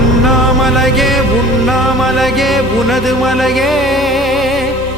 அண்ணாமலையே உண்ணாமலையே உனது மலையே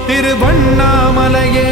திருவண்ணாமலையே.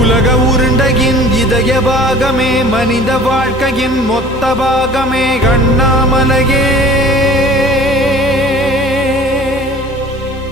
உலக உருண்டையின் இதய பாகமே மனித வாழ்க்கையின் மொத்த பாகமே அண்ணாமலையே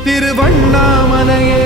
திருவண்ணாமலையே.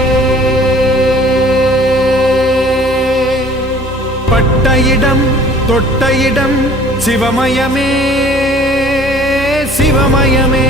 பட்ட இடம் தொட்ட இடம் சிவமயமே சிவமயமே.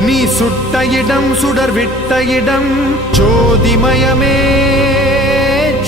நீ சுட்ட இடம் சுடர் விட்ட இடம் ஜோதிமயமே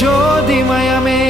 ஜோதிமயமே.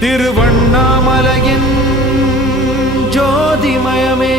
திருவண்ணாமலையின் ஜோதிமயமே.